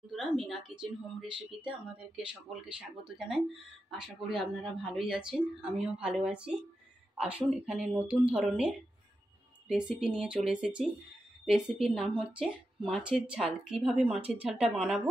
বন্ধুরা, Mina kitchen home রেসিপিতে আমাদেরকে সকলকে স্বাগত জানাই। আশা করি আপনারা ভালোই আছেন, আমিও ভালো আছি। আসুন, এখানে নতুন ধরনের রেসিপি নিয়ে চলে এসেছি। রেসিপির নাম হচ্ছে মাছের ঝাল। কিভাবে মাছের ঝালটা বানাবো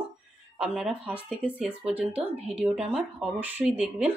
আপনারা ফার্স্ট থেকে শেষ পর্যন্ত ভিডিওটা আমার অবশ্যই দেখবেন।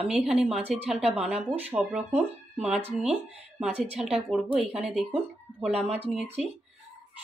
আমি এখানে মাছের ঝালটা বানাবো, সব রকম মাছ নিয়ে মাছের ঝালটা করব। এখানে দেখুন, ভোলা মাছ নিয়েছি,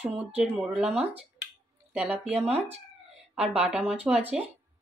সমুদ্রের মোরলা মাছ, তেলাপিয়া মাছ আর বাটা মাছও আছে।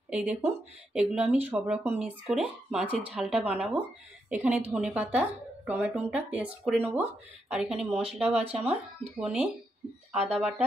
এই দেখুন, এগুলো আমি সব রকম মিক্স করে মাছের ঝালটা বানাবো। এখানে ধনে পাতা, টমেটোটা পেস্ট করে নেবো। আর এখানে মশলাও আছে আমার, ধনে, আদা বাটা,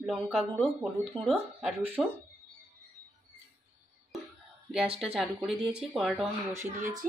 লঙ্কা গুঁড়ো, হলুদ গুঁড়ো আর রসুন। গ্যাসটা চালু করে দিয়েছি, কড়াটাও আমি বসিয়ে দিয়েছি।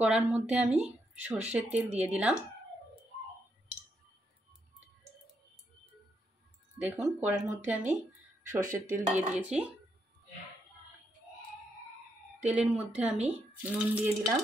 কড়ার মধ্যে আমি সর্ষের তেল দিয়ে দিলাম। দেখুন, কড়ার মধ্যে আমি সর্ষের তেল দিয়ে দিয়েছি। তেলের মধ্যে আমি নুন দিয়ে দিলাম।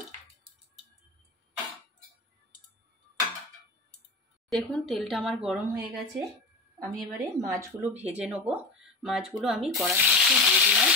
দেখুন, তেলটা আমার গরম হয়ে গেছে। আমি এবারে মাছগুলো ভেজে নেব। মাছগুলো আমি কড়ার মধ্যে দিয়ে দিলাম।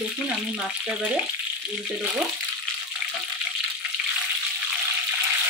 দেখুন, আমি মাছটা এবারে উল্টে দেবো।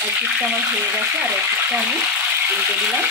একদিকটা আমার হয়ে গেছে আর একদিকটা আমি উল্টে দিলাম।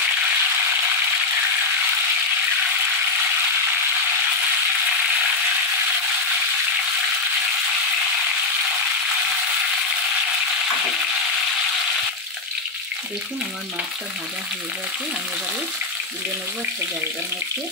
দেখুন, আমার মাছটা ভাজা হয়ে গেছে। আমি এবারে তুলে নেবো একটা জায়গার মধ্যে।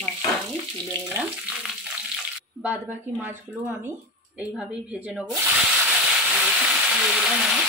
মাছটা আমি তুলে নিলাম। বাদ বাকি মাছগুলো আমি এইভাবেই ভেজে নেবো। দিয়ে দিলাম আমি।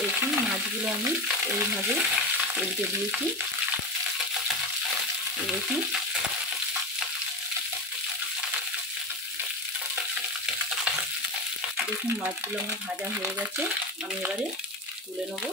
দেখুন, মাছগুলো আমি এইভাবে উল্টে দিয়েছি। দেখুন, দেখুন মাছগুলো আমার ভাজা হয়ে গেছে। আমি এবারে তুলে নেব।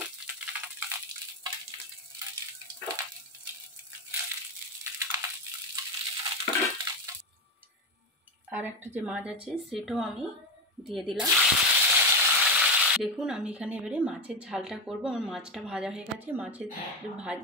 আর একটা যে মাছ আছে সেটাও আমি দিয়ে দিলাম। দেখুন, আমি এখানে এবারে মাছের ঝালটা করব। আমার মাছটা ভাজা হয়ে গেছে। মাছের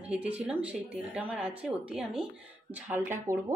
ভেজেছিলাম সেই তেলটা আমার আছে, ওতে আমি ঝালটা করব।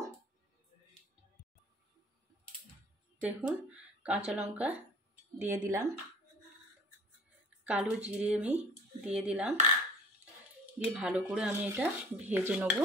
দেখুন, কাঁচা লঙ্কা দিয়ে দিলাম, কালো জিরে আমি দিয়ে দিলাম, দিয়ে ভালো করে আমি এটা ভেজে নেব।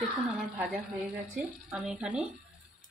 দেখুন, আমার ভাজা হয়ে গেছে। আমি এখানে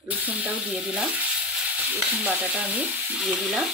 রসুনটাও দিয়ে দিলাম। রসুন বাটাটা আমি দিয়ে দিলাম,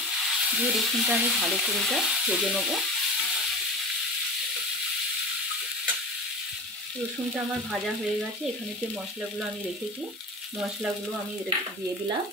দিয়ে রসুনটা আমি ভালো করে এটা ভেজে নেব। রসুনটা আমার ভাজা হয়ে গেছে। এখানে যে মশলাগুলো আমি রেখেছি মশলাগুলো আমি দিয়ে দিলাম।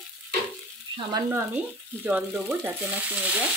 সামান্য আমি জল দেবো যাতে না কমে যায়।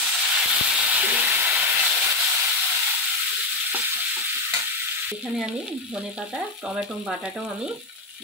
এখানে আমি ধনে পাতা, টমেটো বাটাটাও আমি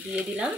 দিয়ে দিলাম।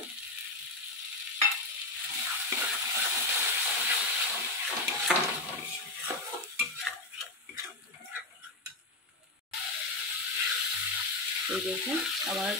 এই দেখুন, আমার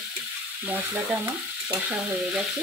মশলাটা আমার কষা হয়ে গেছে,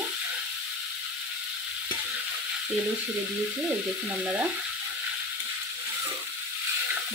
তেলও ছেড়ে দিয়েছে। এই দেখুন, আপনারা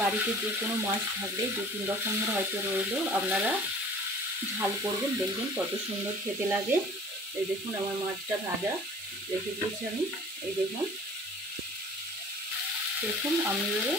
বাড়িতে যে কোনো মাছ থাকলে 2-3 রকমের হয়তো রইলো, আপনারা ঝাল করবেন, দেখবেন কত সুন্দর খেতে লাগে। এই দেখুন, আমার মাছটা ভাজা রেখে দিয়েছি আমি। এই দেখুন, দেখুন আমি এবারে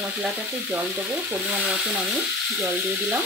মশলাটাতে জল দেবো। পরিমাণ মতন আমি জল দিয়ে দিলাম।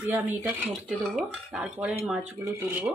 দিয়ে আমি এটা ফুটতে দেবো, তারপরে আমি মাছগুলো তুলবো।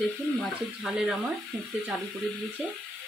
দেখুন, মাছের ঝালের আমার ফুটতে চালু করে দিয়েছে।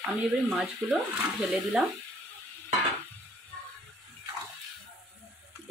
আমি এবারে মাছগুলো ঢেলে দিলাম।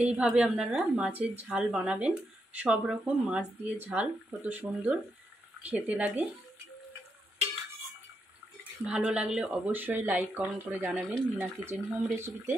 এইভাবে আপনারা মাছের ঝাল বানাবেন। সব রকম মাছ দিয়ে ঝাল কত সুন্দর খেতে লাগে। ভালো লাগলে অবশ্যই লাইক কমেন্ট করে জানাবেন মিনা কিচেন হোম রেসিপিতে।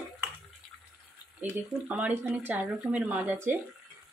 এই দেখুন আমার এখানে 4 রকমের মাছ আছে,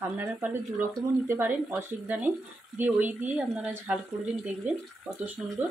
আপনারা পারলে 2 রকমও নিতে পারেন, অসুবিধা নেই। দিয়ে ওই দিয়ে আপনারা ঝাল করবেন, দেখবেন কত সুন্দর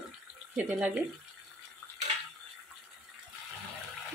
খেতে লাগে।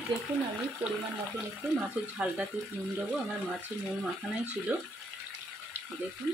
দেখুন আমি পরিমাণ মতো একটু মাছের ঝালটাতে নুন দেবো, আমার মাছে নুন মাখানাই ছিল। দেখুন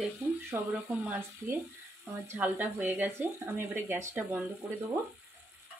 দেখুন সব রকম মাছ দিয়ে আমার ঝালটা হয়ে গেছে। আমি এবারে গ্যাসটা বন্ধ করে দেবো।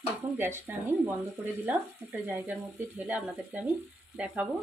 দেখুন গ্যাসটা আমি বন্ধ করে দিলাম, একটা জায়গার মধ্যে ঢেলে আপনাদেরকে আমি দেখাবো।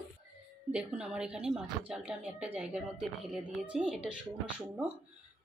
দেখুন আমার এখানে মাছের ঝালটা আমি একটা জায়গার মধ্যে ঢেলে দিয়েছি। এটা শুকনো শুকনো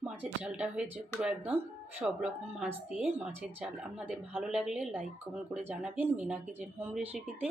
মাছের ঝালটা হয়েছে পুরো একদম সব রকম মাছ দিয়ে মাছের ঝাল। আপনাদের ভালো লাগলে লাইক কমেন্ট করে জানাবেন মিনা কিচেন হোম রেসিপিতে।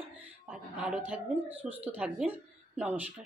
আর ভালো থাকবেন, সুস্থ থাকবেন, নমস্কার।